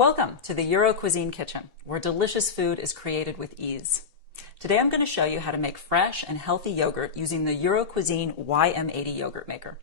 Welcome to the Euro Cuisine Kitchen, where delicious food is created with ease. Today I'm going to show you how to make fresh and healthy yogurt using the Euro Cuisine YM80 yogurt maker.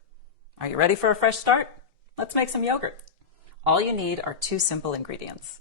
Are you ready for a fresh start? Let's make some yogurt. All you need are two simple ingredients.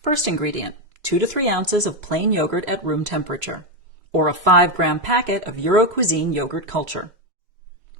First ingredient, 2 to 3 ounces of plain yogurt at room temperature, or a 5-gram packet of Euro Cuisine yogurt culture,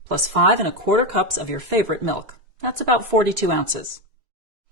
plus 5 1/4 cups of your favorite milk. That's about 42 ounces.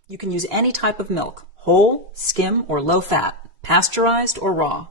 You can use any type of milk, whole, skim, or low fat, pasteurized or raw.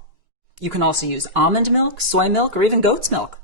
You can also use almond milk, soy milk, or even goat's milk.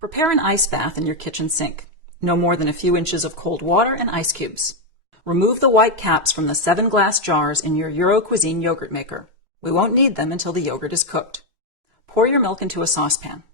Prepare an ice bath in your kitchen sink. No more than a few inches of cold water and ice cubes. Remove the white caps from the 7 glass jars in your Euro Cuisine yogurt maker. We won't need them until the yogurt is cooked. Pour your milk into a saucepan.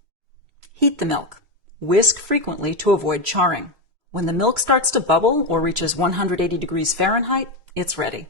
Heat the milk. Whisk frequently to avoid charring. When the milk starts to bubble or reaches 180 degrees Fahrenheit, it's ready.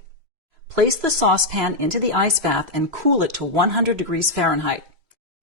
Place the saucepan into the ice bath and cool it to 100 degrees Fahrenheit.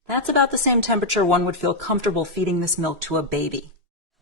That's about the same temperature one would feel comfortable feeding this milk to a baby.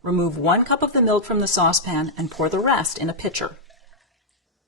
Remove 1 cup of the milk from the saucepan and pour the rest in a pitcher.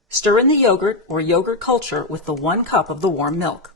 Stir in the yogurt or yogurt culture with the 1 cup of the warm milk.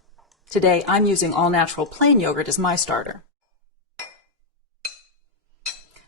Today I'm using all-natural plain yogurt as my starter.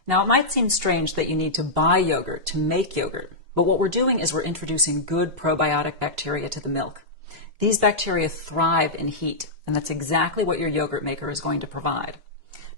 Now, it might seem strange that you need to buy yogurt to make yogurt, but what we're doing is we're introducing good probiotic bacteria to the milk. These bacteria thrive in heat, and that's exactly what your yogurt maker is going to provide.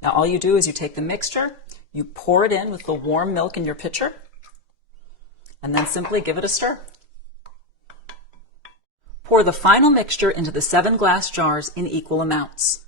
Now, all you do is you take the mixture, you pour it in with the warm milk in your pitcher, and then simply give it a stir. Pour the final mixture into the 7 glass jars in equal amounts.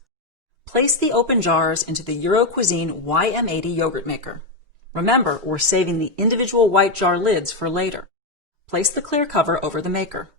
Place the open jars into the Euro Cuisine YM80 yogurt maker. Remember, we're saving the individual white jar lids for later. Place the clear cover over the maker.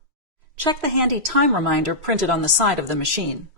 Check the handy time reminder printed on the side of the machine.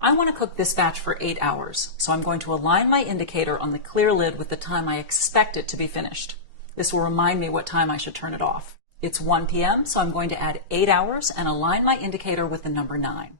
I want to cook this batch for 8 hours, so I'm going to align my indicator on the clear lid with the time I expect it to be finished. This will remind me what time I should turn it off. It's 1 p.m., so I'm going to add 8 hours and align my indicator with the number 9.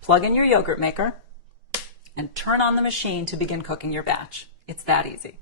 Plug in your yogurt maker and turn on the machine to begin cooking your batch. It's that easy.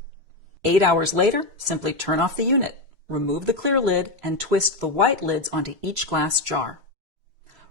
8 hours later, simply turn off the unit, remove the clear lid, and twist the white lids onto each glass jar.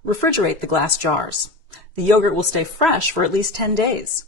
Refrigerate the glass jars. The yogurt will stay fresh for at least 10 days.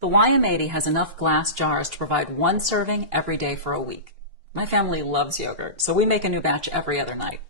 The YM80 has enough glass jars to provide 1 serving every day for a week. My family loves yogurt, so we make a new batch every other night.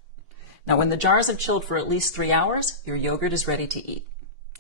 Now, when the jars have chilled for at least 3 hours, your yogurt is ready to eat.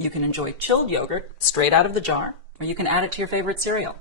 You can enjoy chilled yogurt straight out of the jar, or you can add it to your favorite cereal.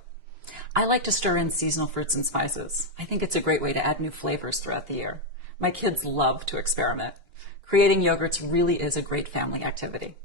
I like to stir in seasonal fruits and spices. I think it's a great way to add new flavors throughout the year. My kids love to experiment. Creating yogurts really is a great family activity.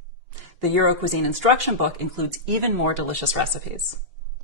The Euro Cuisine instruction book includes even more delicious recipes.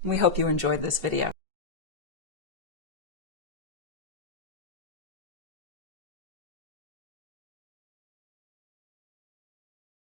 We hope you enjoyed this video.